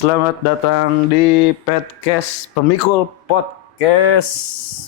Selamat datang di podcast Pemikul Podcast.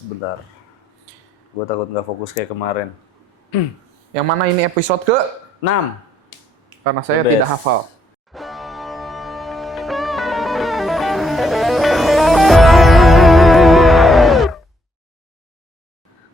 Bentar, gue takut nggak fokus kayak kemarin. Yang mana ini episode ke? 6. Karena saya The tidak best. hafal.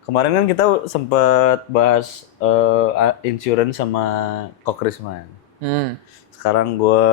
Kemarin kan kita sempet bahas insurance sama Kokrisman. Sekarang gue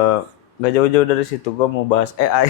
nggak jauh-jauh dari situ, gue mau bahas AI.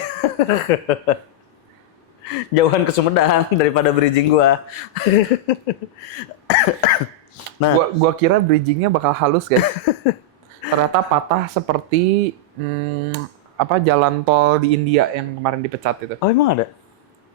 Jauhan ke Sumedang daripada bridging gue. Nah, Gua kira bridgingnya bakal halus guys. Ternyata patah seperti jalan tol di India yang kemarin dipecat itu. oh emang ada?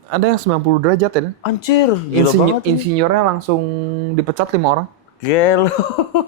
Ada yang 90 derajat ya. Anjir, gila banget. Ini. Insinyurnya langsung dipecat 5 orang. Gelo.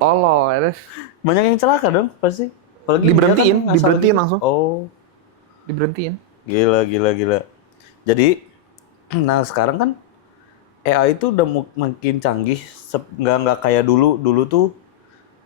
Tolol ya. Banyak yang celaka dong pasti. Apalagi Diberhentiin, dia kan ngasal diberhentiin gitu. langsung. Oh, Diberhentiin. gila. Jadi, nah sekarang kan AI itu udah makin canggih. Nggak kayak dulu. Dulu tuh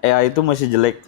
AI itu masih jelek.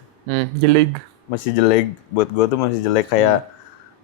Jelig. Masih jelek. Buat gue tuh masih jelek kayak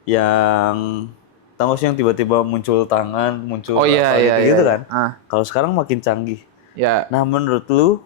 yang tahu nggak sih yang tiba-tiba muncul tangan, muncul Oh iya, gitu, iya, gitu iya. kan. Kalau sekarang makin canggih. Ya, Nah menurut lu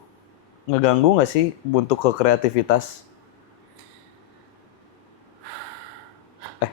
ngeganggu nggak sih untuk ke kreativitas?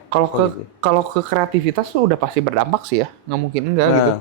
kalau ke kreativitas tuh udah pasti berdampak sih ya. Nggak mungkin enggak Nah. gitu.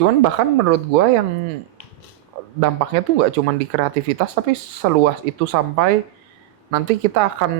Cuman bahkan menurut gua yang dampaknya tuh nggak cuma di kreativitas tapi seluas itu sampai nanti kita akan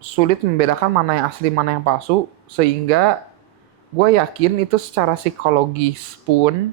sulit membedakan mana yang asli mana yang palsu, sehingga gue yakin itu secara psikologis pun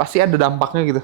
pasti ada dampaknya gitu.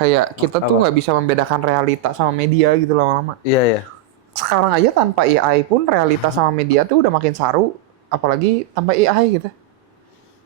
Kayak kita tuh nggak bisa membedakan realita sama media gitu lama-lama. Iya. Sekarang aja tanpa AI pun realita sama media tuh udah makin saru, apalagi tanpa AI gitu.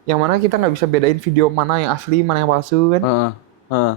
Yang mana kita nggak bisa bedain video mana yang asli mana yang palsu kan. Heeh.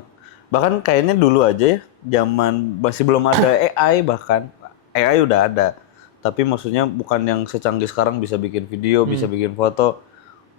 Bahkan kayaknya dulu aja ya, zaman masih belum ada AI, bahkan AI udah ada. Tapi maksudnya bukan yang secanggih sekarang bisa bikin video, bisa bikin foto.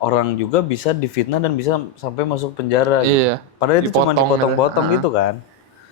Orang juga bisa difitnah dan bisa sampai masuk penjara gitu. Iya. Padahal itu cuma Dipotong dipotong-potong gitu kan.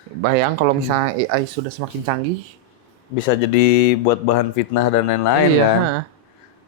Bayang kalau misalnya AI sudah semakin canggih. Bisa jadi buat bahan fitnah dan lain-lain Iya. kan.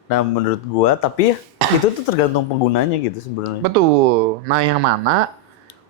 Nah menurut gua, tapi ya, itu tuh tergantung penggunanya gitu sebenarnya. Betul. Nah yang mana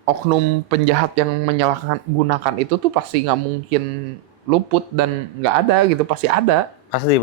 oknum penjahat yang gunakan itu tuh pasti nggak mungkin luput dan nggak ada gitu, pasti ada. Pasti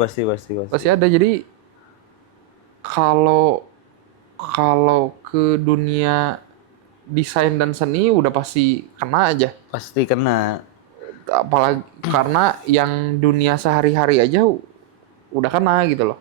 ada. Jadi kalau ke dunia desain dan seni udah pasti kena aja. Pasti kena. Apalagi karena yang dunia sehari-hari aja udah kena gitu loh.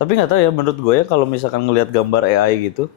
Tapi nggak tahu ya, menurut gue ya kalau misalkan ngelihat gambar AI gitu,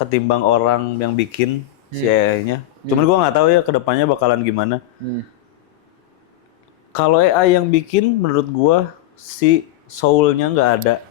ketimbang orang yang bikin si AI-nya. Cuman gue nggak tahu ya kedepannya bakalan gimana. Kalau AI yang bikin, menurut gue si soul-nya nggak ada.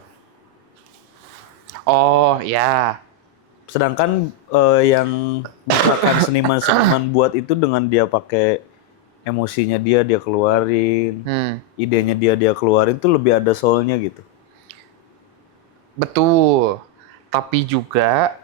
Oh ya. Sedangkan yang misalkan seniman-seniman buat itu dengan dia pakai emosinya dia keluarin, idenya dia keluarin tuh lebih ada soul-nya gitu. Betul. Tapi juga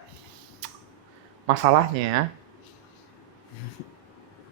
masalahnya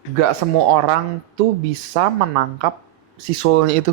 gak semua orang tuh bisa menangkap si soul-nya itu.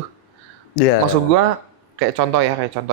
Iya. Maksud gua kayak contoh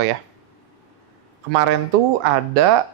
ya. Kemarin tuh ada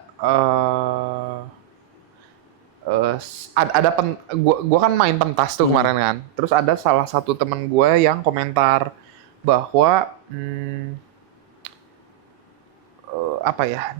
gua kan main pentas tuh kemarin kan. Terus ada salah satu temen gua yang komentar bahwa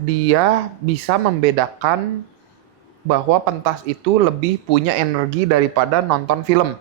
dia bisa membedakan bahwa pentas itu lebih punya energi daripada nonton film.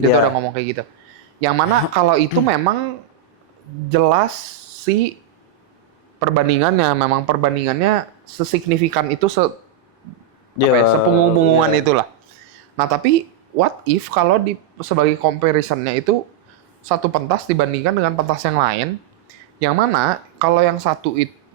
Dia tuh udah ngomong kayak gitu. Yang mana kalau itu memang jelas si perbandingannya sesignifikan itu sepunggung-punggungan itulah. Nah, tapi what if kalau sebagai comparisonnya itu satu pentas dibandingkan dengan pentas yang lain, yang mana kalau yang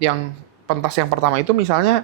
yang pentas yang pertama itu misalnya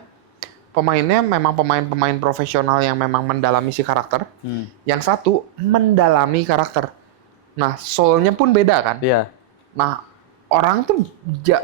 pemainnya memang pemain-pemain profesional yang memang mendalami si karakter. Yang satu mendalami karakter. Nah, soul-nya pun beda kan? Iya. Nah, orang tuh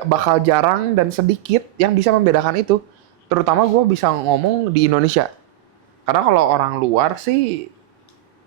bakal jarang dan sedikit yang bisa membedakan itu. Terutama gue bisa ngomong di Indonesia. Karena kalau orang luar sih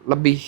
lebih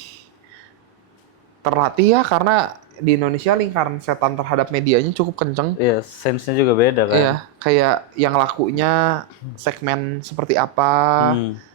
terlatih ya, karena di Indonesia lingkaran setan terhadap medianya cukup kenceng. Iya, sense-nya juga beda kan. Iya, kayak yang lakunya segmen seperti apa,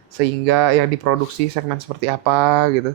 sehingga yang diproduksi segmen seperti apa gitu.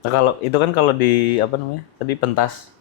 Nah kalau itu kan kalau di apa namanya tadi pentas,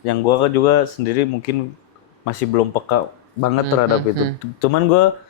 yang gua kan juga sendiri mungkin masih belum peka banget terhadap itu. Cuman gua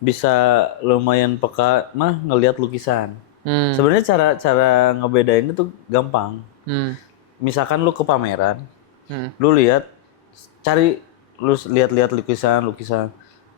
bisa lumayan peka mah ngelihat lukisan. Sebenarnya cara ngebedainnya tuh gampang. Misalkan lu ke pameran, lu lihat lukisan,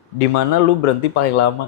di mana lu berhenti paling lama.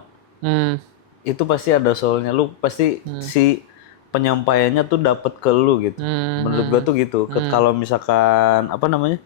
Itu pasti ada soalnya, lu pasti si penyampaiannya tuh dapet ke lu gitu. Menurut gua tuh gitu. Kalau misalkan apa namanya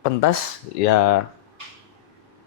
pentas ya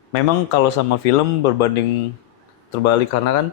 memang kalau sama film berbanding terbalik karena kan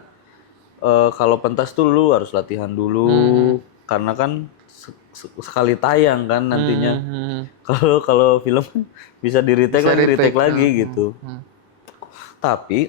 kalau pentas tuh lu harus latihan dulu karena kan sekali tayang kan nantinya. Kalau film kan bisa di retake lagi gitu. Tapi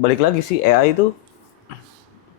balik lagi sih AI itu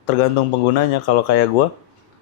tergantung penggunanya. Kalau kayak gua,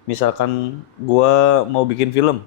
misalkan gua mau bikin film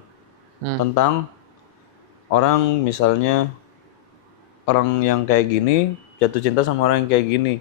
tentang orang misalnya orang yang kayak gini jatuh cinta sama orang yang kayak gini.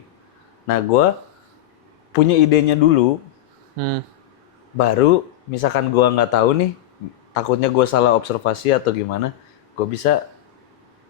Nah, gua punya idenya dulu. Baru misalkan gua nggak tahu nih, takutnya gua salah observasi atau gimana, gua bisa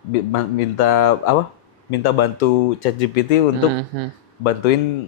minta bantu ChatGPT untuk bantuin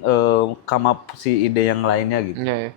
come up si ide yang lainnya gitu. Iya, ya.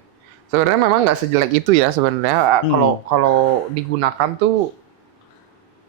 Sebenarnya memang nggak sejelek itu ya sebenarnya. Kalau digunakan tuh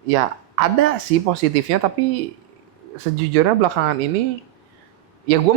ya ada sih positifnya, tapi sejujurnya belakangan ini ya gue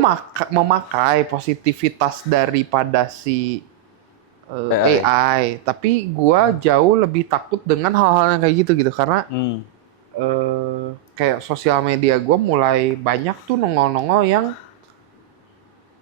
memakai positivitas daripada si AI. Tapi gue jauh lebih takut dengan hal-hal yang kayak gitu karena kayak sosial media gue mulai banyak tuh nongol-nongol yang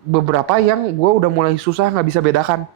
beberapa yang gue udah mulai susah nggak bisa bedakan.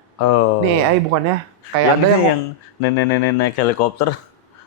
Nih AI bukannya kayak ada yang nenek-nenek naik helikopter.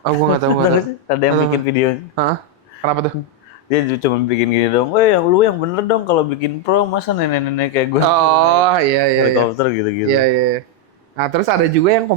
Oh, gue nggak tahu. Ada yang bikin video. Hah? Kenapa tuh? Dia cuma bikin gini dong. Lu yang bener dong kalau bikin pro masa nenek-nenek kayak gue. Oh iya. Helikopter gitu-gitu. Iya. Nah terus ada juga yang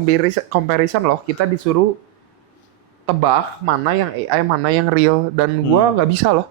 comparison loh. Kita disuruh tebak mana yang AI, mana yang real, dan gue nggak bisa loh.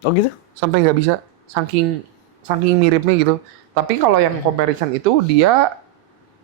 Oh gitu? Sampai nggak bisa. Saking miripnya gitu. Tapi kalau yang comparison itu dia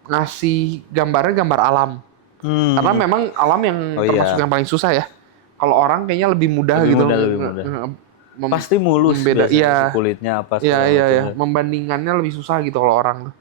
ngasih gambarnya gambar alam. Karena memang alam yang termasuk yang paling susah ya. Kalau orang kayaknya lebih mudah gitu. Lebih mudah. Pasti mulus biasanya kulitnya apa. Iya. Membandingannya lebih susah gitu kalau orang.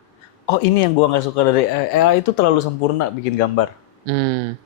Oh ini yang gua nggak suka dari AI itu terlalu sempurna bikin gambar.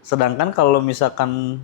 Sedangkan kalau misalkan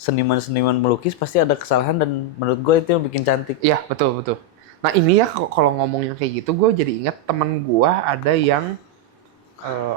seniman-seniman melukis pasti ada kesalahan dan menurut gue itu yang bikin cantik. Iya betul. Nah ini ya kalau ngomongin kayak gitu gue jadi ingat temen gue ada yang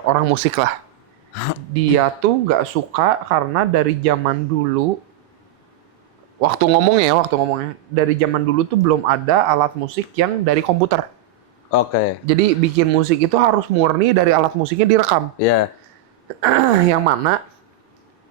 orang musik lah. Dia tuh nggak suka karena dari zaman dulu waktu ngomongnya dari zaman dulu tuh belum ada alat musik yang dari komputer. Oke. Jadi bikin musik itu harus murni dari alat musiknya direkam. Iya. Yang mana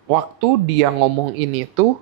waktu dia ngomong ini tuh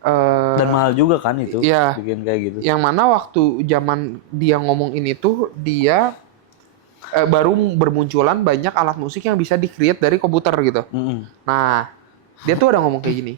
dan mahal juga kan itu bikin kayak gitu. Yang mana waktu zaman dia ngomong ini tuh dia baru bermunculan banyak alat musik yang bisa di-create dari komputer gitu. Nah, dia tuh ada ngomong kayak gini.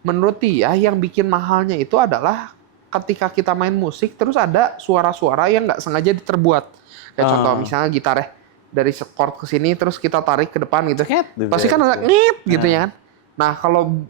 Menurut dia yang bikin mahalnya itu adalah ketika kita main musik terus ada suara-suara yang nggak sengaja terbuat. Kayak contoh misalnya gitar ya, dari chord ke sini terus kita tarik ke depan gitu. Pasti kan ada ngit gitu ya kan. Nah, kalau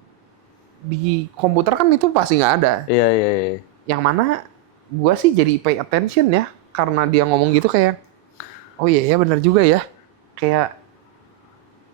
di komputer kan itu pasti nggak ada. Iya. Yang mana gue sih jadi pay attention ya. Karena dia ngomong gitu kayak, oh iya benar juga ya. Kayak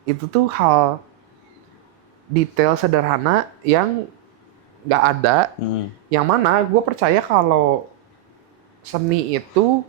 itu tuh hal detail sederhana yang nggak ada. Yang mana gue percaya kalau seni itu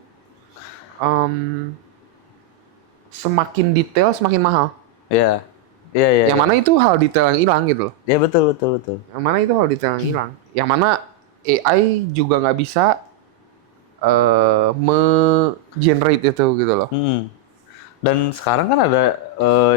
semakin detail semakin mahal. Iya. Yang mana itu hal detail yang hilang gitu loh. Iya betul. Yang mana itu hal detail yang hilang. Yang mana AI juga nggak bisa me-generate itu gitu loh. Dan sekarang kan ada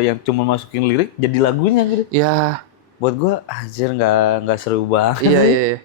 yang cuma masukin lirik jadi lagunya gitu. Iya. Buat gue anjir nggak seru banget. Iya.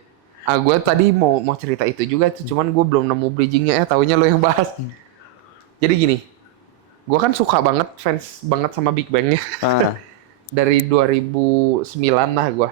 Gue tadi mau cerita itu juga, cuman gue belum nemu bridgingnya. Taunya lo yang bahas. Jadi gini, Gue kan suka banget, fans banget sama Big Bang-nya. Ah, Dari 2009 lah gue.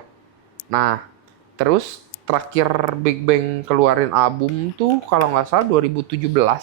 Nah, terus terakhir Big Bang keluarin album tuh kalau nggak salah 2017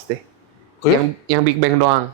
deh. Oh ya? Yang Big Bang doang.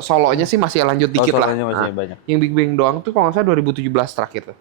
Solonya sih masih lanjut dikit lah. solonya masih Nah, banyak. yang Big Bang doang tuh kalau nggak salah 2017 terakhir tuh.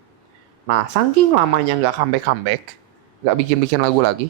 Nah, saking lamanya nggak comeback, nggak bikin-bikin lagu lagi,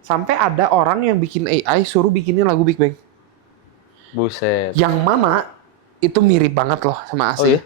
sampai ada orang yang bikin AI suruh bikinin lagu Big Bang. Buset. Yang mana itu mirip banget loh sama Oh asli. ya?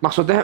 Maksudnya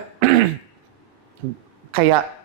kayak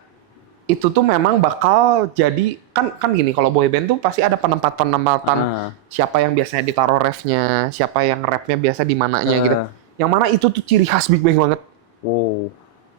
itu tuh memang bakal jadi kan gini, kalau boy band tuh pasti ada penempatan Ah, siapa yang biasanya ditaruh refnya, siapa yang rapnya biasa di mananya gitu. ah. Yang mana itu tuh ciri khas Big Bang banget. Wow.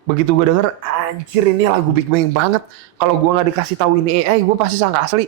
Begitu gue denger, anjir ini lagu Big Bang banget. Kalau gue nggak dikasih tahu ini AI, gue pasti sangka asli.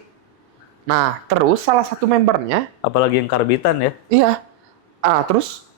Nah, terus salah satu membernya, Apalagi yang karbitan ya. iya.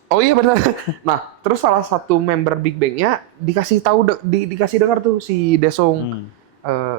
Oh iya benar. Nah, terus salah satu member Big Bang-nya dikasih tahu dikasih dengar tuh si Desung. Hmm.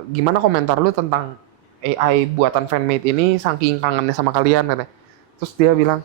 Gimana komentar lu tentang AI buatan fanmade ini saking kangennya sama kalian katanya. Terus dia bilang,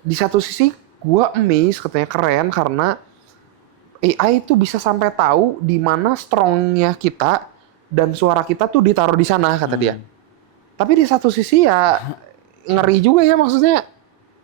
di satu sisi gua amazed katanya keren karena AI itu bisa sampai tahu di mana strongnya kita dan suara kita tuh ditaruh di sana kata dia. Tapi di satu sisi ya ngeri juga ya, maksudnya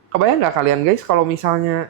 kebayang nggak kalian guys kalau misalnya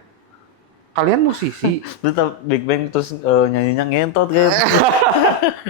kalian musisi Terus Big Bang terus nyanyinya ngentot kayak.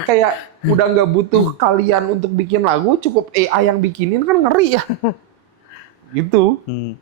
kayak udah nggak butuh kalian untuk bikin lagu, cukup AI yang bikinin kan ngeri ya. Gitu. Hmm.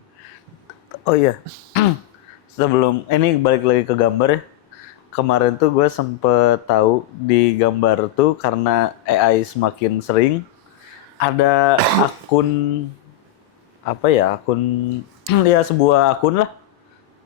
Oh iya. Sebelum ini balik lagi ke gambar ya. Kemarin tuh gue sempet tahu di gambar tuh karena AI semakin sering ada akun apa ya, akun ya sebuah akun lah.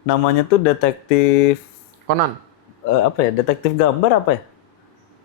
Namanya tuh detektif Conan. apa ya? Detektif gambar apa ya?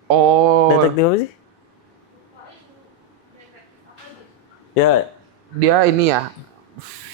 Oh, Detektif apa sih? Ya, dia ini ya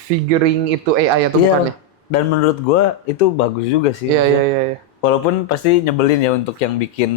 figuring itu AI atau iya. bukan ya? Dan menurut gua itu bagus juga sih. Iya iya iya. Iya. Walaupun pasti nyebelin ya untuk yang bikin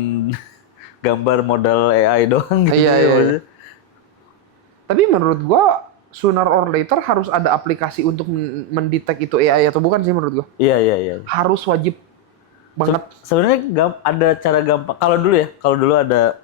gambar modal AI doang gitu. Iya, ya, iya, maksudnya. Tapi menurut gua sooner or later harus ada aplikasi untuk mendetek itu AI atau bukan sih menurut gua. Iya, iya, iya. Harus wajib banget. Sebenarnya ada cara gampang. Kalau dulu ada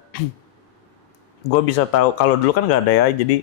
gua bisa tahu. Kalau dulu kan nggak ada AI, jadi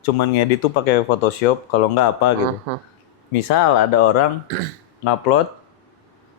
cuman ngedit tuh pakai Photoshop. Kalau nggak apa gitu. Uh-huh. Misal ada orang ngupload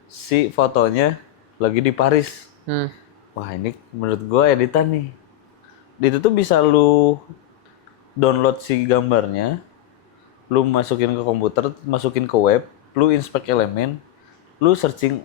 si fotonya lagi di Paris. Hmm. Wah ini menurut gue editan nih. Itu tuh bisa lu download si gambarnya, lu masukin ke komputer, masukin ke web, lu inspect elemen, lu searching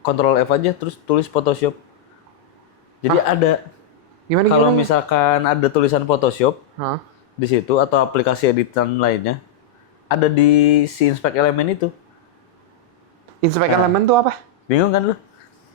Ctrl F aja terus tulis Photoshop. Jadi ada. Gimana Kalau gimana? misalkan ada tulisan Photoshop Hah? di situ atau aplikasi editan lainnya, ada di si inspect elemen itu. Inspect elemen tuh apa? Bingung kan lu?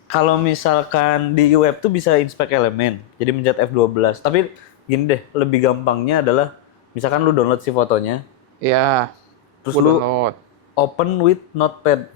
Kalau misalkan di web tuh bisa inspect elemen, jadi mencet F12. Tapi gini deh, lebih gampangnya adalah misalkan lu download si fotonya, Iya. terus Gua lu download. open with notepad.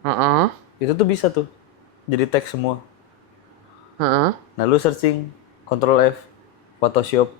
Heeh. Itu tuh bisa tuh. Jadi teks semua. Heeh. Nah, lu searching Ctrl F Photoshop.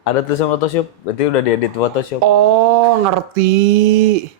Ada tulisan Photoshop, berarti udah diedit Photoshop. Oh, ngerti.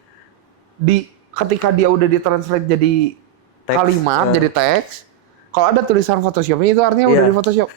Ketika dia udah ditranslate jadi Teks, kalimat, jadi teks. Kalau ada tulisan Photoshopnya itu artinya udah Iya. di Photoshop.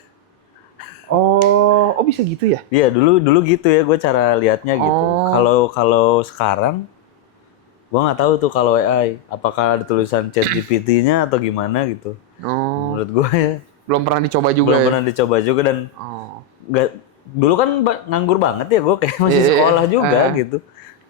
Oh bisa gitu ya? Iya, dulu gitu ya gue cara liatnya gitu. Oh. Kalau sekarang gue nggak tahu tuh kalau AI apakah ada tulisan ChatGPT-nya atau gimana gitu. Oh, Menurut gue ya belum pernah dicoba juga belum ya? pernah dicoba juga dan Oh. nggak dulu kan nganggur banget ya gue kayak masih Iya, sekolah juga ah. gitu.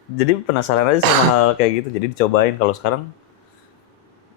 Jadi penasaran aja sama hal kayak gitu. Jadi dicobain. Kalau sekarang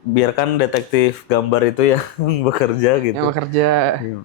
biarkan detektif gambar itu yang bekerja gitu. Yang bekerja. Iya.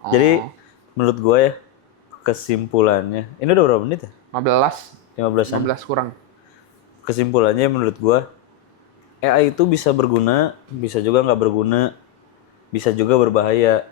Oh. Jadi menurut gue ya kesimpulannya ini udah berapa menit ya? 15, 15-an. 15 kurang. Kesimpulannya menurut gue AI itu bisa berguna, bisa juga nggak berguna, bisa juga berbahaya.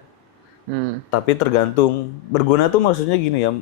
Hmm. Tapi tergantung. Berguna tuh maksudnya gini ya,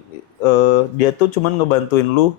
dia tuh cuman ngebantuin lu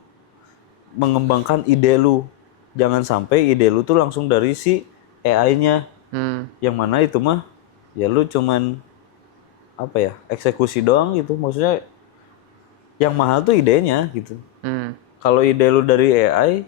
mengembangkan ide lu. Jangan sampai ide lu tuh langsung dari si AI-nya. Hmm. Yang mana itu mah ya lu cuman apa ya, eksekusi doang gitu. Maksudnya yang mahal tuh idenya gitu. Hmm. Kalau ide lu dari AI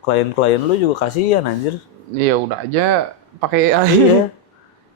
klien-klien lu juga kasihan anjir. Iya udah aja pakai AI. Iya.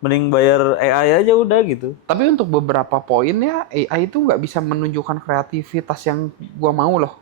Mending bayar AI aja udah gitu. Tapi untuk beberapa poin ya AI itu nggak bisa menunjukkan kreativitas yang gua mau loh.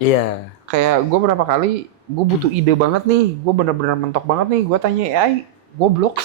Iya. Kayak gue berapa kali gue butuh ide banget nih, gue bener-bener mentok banget nih, gue tanya AI, goblok.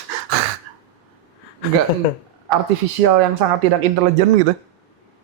Nggak artifisial yang sangat tidak intelijen gitu.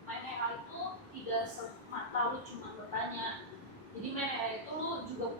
Main AI itu tidak semata lu cuma bertanya. Jadi main AI itu lu juga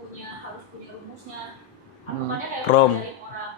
harus punya rumusnya. Anggapannya kayak lu Prompt. ngajarin orang.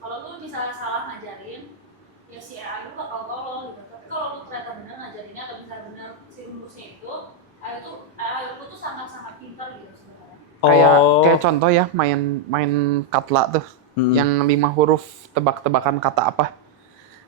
Kalau lu misalnya salah ngajarin, ya si AI lu bakal tolol gitu. Tapi kalau lu ternyata benar ngajarinnya atau misalnya benar si rumusnya itu, AI lu tuh sangat-sangat pintar gitu sebenarnya. Kayak contoh ya main Katla tuh, yang 5 huruf tebak-tebakan kata apa.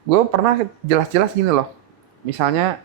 Gue pernah jelas-jelas gini loh. Misalnya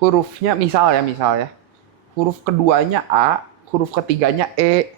hurufnya misal ya. Huruf keduanya A, huruf ketiganya E.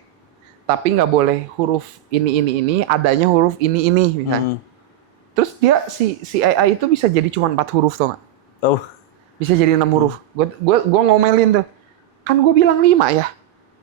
Tapi nggak boleh huruf ini, adanya huruf ini misalnya. Terus dia si AI itu bisa jadi cuma 4 huruf tuh nggak? Oh. Bisa jadi 6 huruf. Gue ngomelin tuh. Kan gue bilang 5 ya.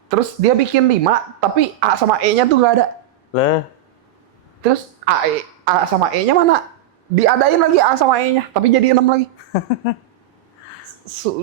Terus dia bikin 5, tapi A sama E-nya tuh nggak ada. Lah. Terus A sama E-nya mana? Diadain lagi A sama E-nya, tapi jadi 6 lagi.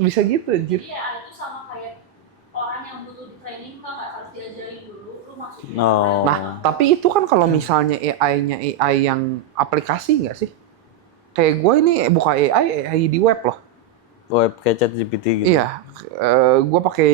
Bisa gitu anjir. Jadi AI itu sama kayak orang yang butuh di training kan nggak harus diajarin dulu, lu masukin. Oh. Nah, tapi itu kan kalau misalnya AI-nya AI yang aplikasi nggak sih? Kayak gue ini buka AI di web loh. Web kayak ChatGPT gitu. Iya, gue pakai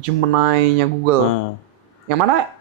Gemini-nya Google. Yang mana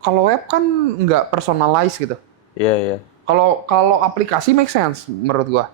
kalau web kan nggak personalize gitu. Iya. Kalau aplikasi make sense menurut gua.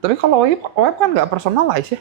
Tapi kalau web kan nggak personalize ya.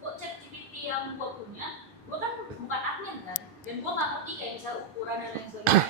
Kok ChatGPT yang gua punya, gua kan bukan admin kan, dan gua nggak ngerti kayak misalnya ukuran dan lain sebagainya.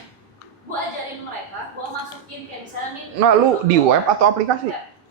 Gua ajarin mereka, gua masukin kayak misalnya nih. Nggak, lu di web atau aplikasi?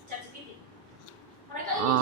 ChatGPT. Mereka ini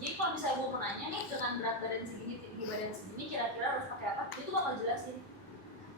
jadi kalau misalnya gua mau nanya nih dengan berat badan segini, tinggi badan segini, kira-kira harus pakai apa? Itu bakal jelasin.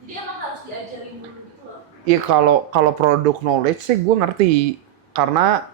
Jadi emang harus diajarin dulu gitu loh. Iya, kalau produk knowledge sih gue ngerti, karena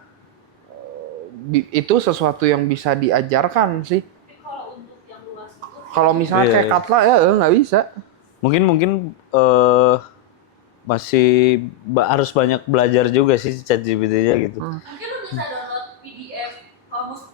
itu sesuatu yang bisa diajarkan sih. Tapi kalau untuk yang luas itu, Kalau misalnya kayak Katla ya nggak bisa. Mungkin masih harus banyak belajar juga sih ChatGPT-nya gitu. mungkin lu bisa download PDF kamus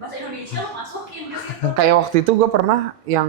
bahasa Indonesia, lu masukin ke situ. Kayak waktu itu gue pernah yang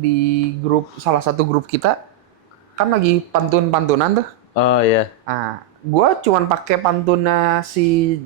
di salah satu grup kita kan lagi pantun-pantunan tuh. Oh iya. Nah, gue cuman pakai pantunnya si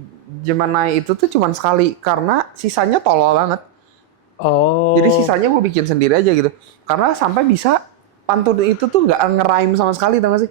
Gemini itu tuh cuman sekali karena sisanya tolol banget. Oh. Jadi sisanya gue bikin sendiri aja gitu. Karena sampai bisa pantun itu tuh nggak nge-rhyme sama sekali, tau gak sih?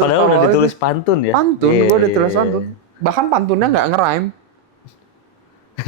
Padahal udah ditulis pantun ya. Pantun, Iya, gue udah iya, tulis iya. pantun. Bahkan pantunnya nggak nge-rhyme.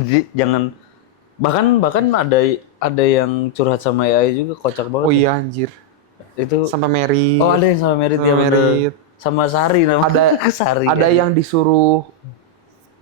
Jadi jangan bahkan ada yang curhat sama AI juga, kocak banget. Oh iya anjir. Itu Sampai Mary. oh ada yang sama Merit ya, bener. Merit. Sama Sari namanya. Ada Sari. Ada kan. yang disuruh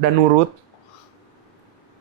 dan nurut.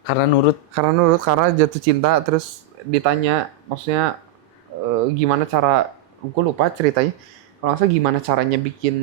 Karena nurut. Karena jatuh cinta, terus ditanya maksudnya gimana cara, gue lupa ceritanya. Kalau nggak salah gimana caranya bikin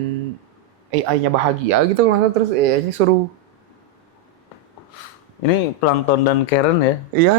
AI-nya bahagia gitu, kalau nggak salah, terus AI-nya suruh. Ini Plankton dan Karen ya. Iya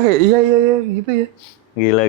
gitu ya. Gila.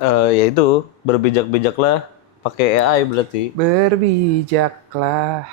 Ya itu berbijak-bijaklah pakai AI berarti. Berbijaklah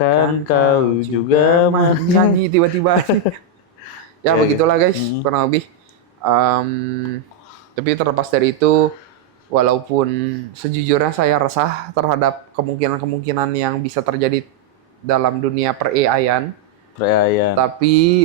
Kan kau juga nyanyi tiba-tiba. Ya begitulah guys, kurang lebih. Tapi terlepas dari itu, walaupun sejujurnya saya resah terhadap kemungkinan-kemungkinan yang bisa terjadi dalam dunia per-AI-an. Per-AI-an. Tapi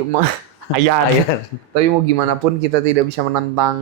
tapi mau gimana pun kita tidak bisa menentang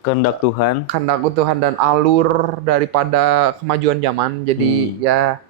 Kehendak Tuhan. Tuhan dan alur daripada kemajuan zaman. Jadi ya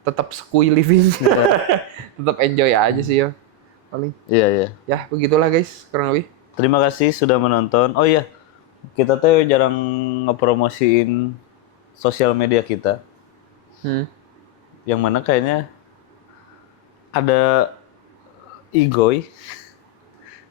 tetap sekui living. Tetap enjoy aja sih ya. Paling. Iya. Ya, begitulah guys, kurang lebih. Terima kasih sudah menonton. Oh iya, kita tuh jarang ngepromosiin sosial media kita. Yang mana kayaknya ada Igoy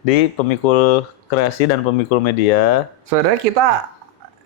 di Pemikul Kreasi dan Pemikul Media. Sebenarnya kita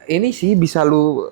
ini sih bisa lu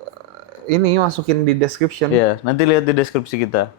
ini masukin di description. Ya, nanti lihat di deskripsi kita.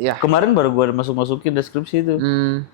Ya. Kemarin baru gua masukin deskripsi itu. Hmm.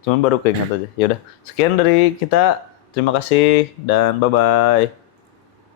Cuman baru keinget aja. Ya udah, sekian dari kita. Terima kasih dan bye-bye.